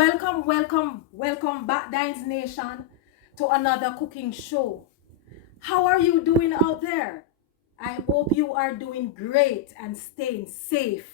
Welcome back, Dines Nation, to another cooking show. How are you doing out there? I hope you are doing great and staying safe.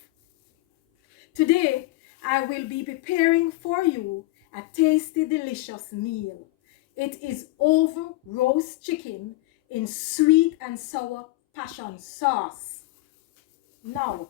Today, I will be preparing for you a tasty, delicious meal. It is oven roast chicken in sweet and sour passion sauce. Now,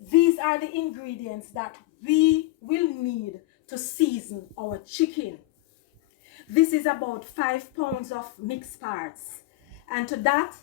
these are the ingredients that we will need to season our chicken. This is about 5 pounds of mixed parts. And to that,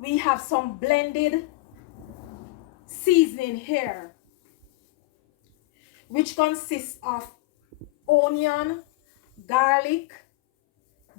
we have some blended seasoning here, which consists of onion, garlic,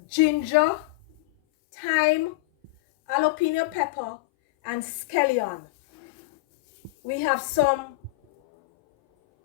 ginger, thyme, jalapeno pepper, and scallion. We have some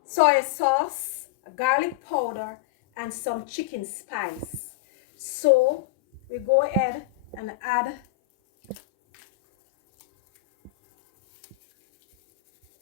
soy sauce, garlic powder, and some chicken spice. So we go ahead and add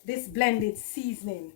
this blended seasoning.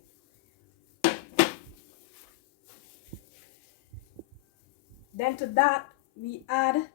Then to that we add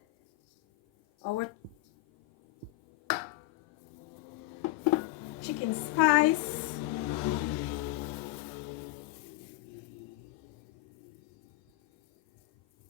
our chicken spice,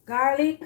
garlic,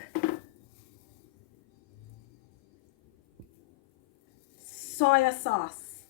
soy sauce.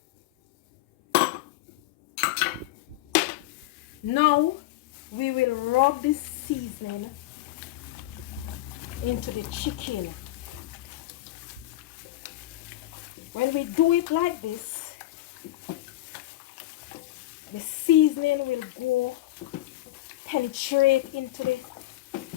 Now we will rub this seasoning into the chicken. When we do it like this, the seasoning will go penetrate into the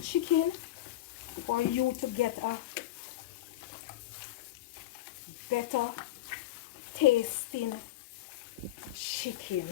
chicken for you to get a better tasting chicken.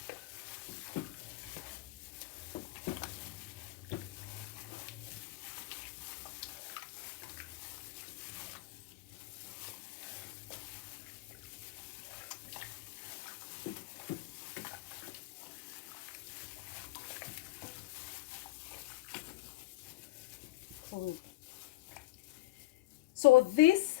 So this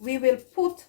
we will put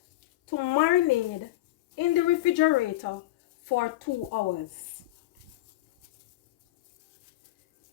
to marinade in the refrigerator for 2 hours.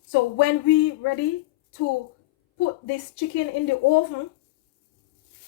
So when we ready to put this chicken in the oven,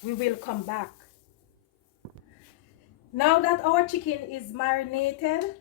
we will come back. Now that our chicken is marinated,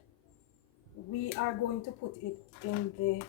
we are going to put it in the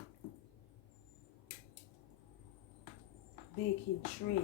baking tray.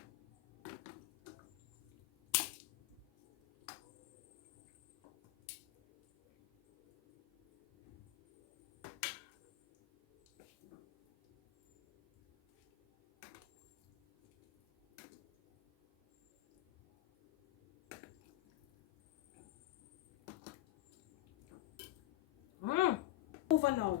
Over now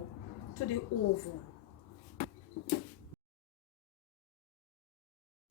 to the oven.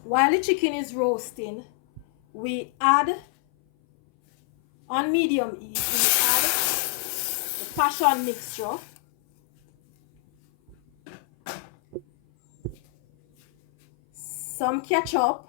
While the chicken is roasting, we add on medium heat, we add the passion mixture, some ketchup,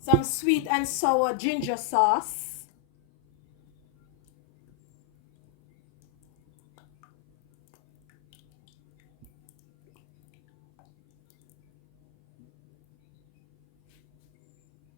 some sweet and sour ginger sauce,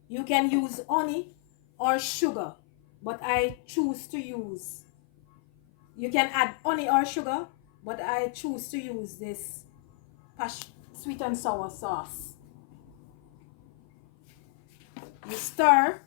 you can use honey or sugar, but I choose to use, you can add honey or sugar, but I choose to use this sweet and sour sauce. You stir.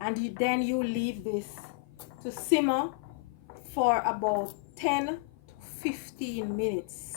And then you leave this to simmer for about 10 to 15 minutes.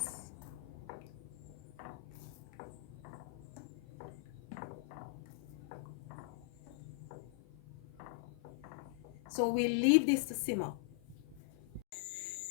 So we leave this to simmer.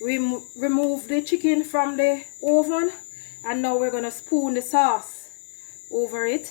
Remove the chicken from the oven, and now we're going to spoon the sauce over it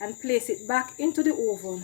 and place it back into the oven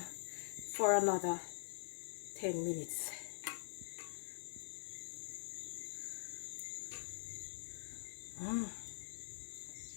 for another 10 minutes.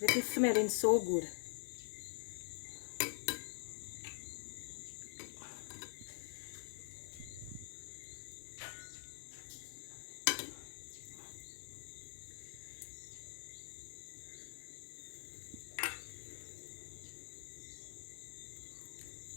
This is smelling so good.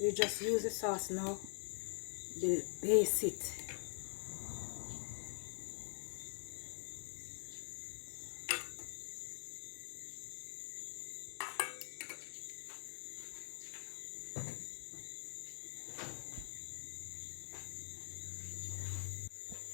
We just use the sauce now, base it.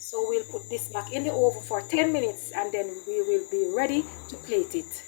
So we'll put this back in the oven for 10 minutes and then we will be ready to plate it.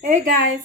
Hey guys,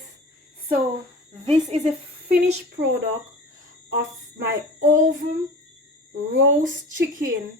so this is a finished product of my oven roast chicken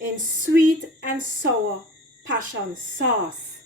in sweet and sour passion sauce.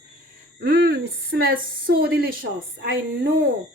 It smells so delicious. I know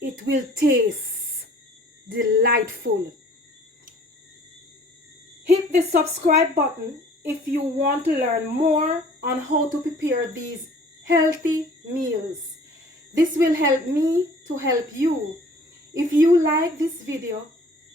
it will taste delightful. Hit the subscribe button if you want to learn more on how to prepare these healthy meals. This will help me to help you. If you like this video,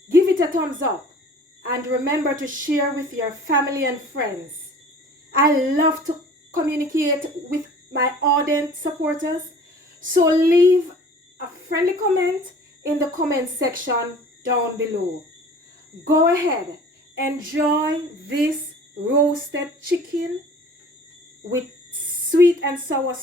give it a thumbs up and remember to share with your family and friends. I love to communicate with my ardent supporters, so leave a friendly comment in the comment section down below. Go ahead, enjoy this roasted chicken with sweet and sour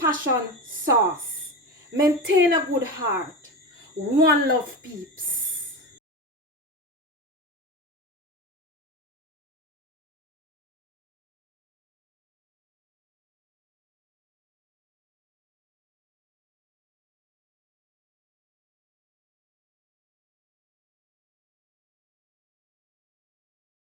passion sauce. Maintain a good heart. One love, peeps.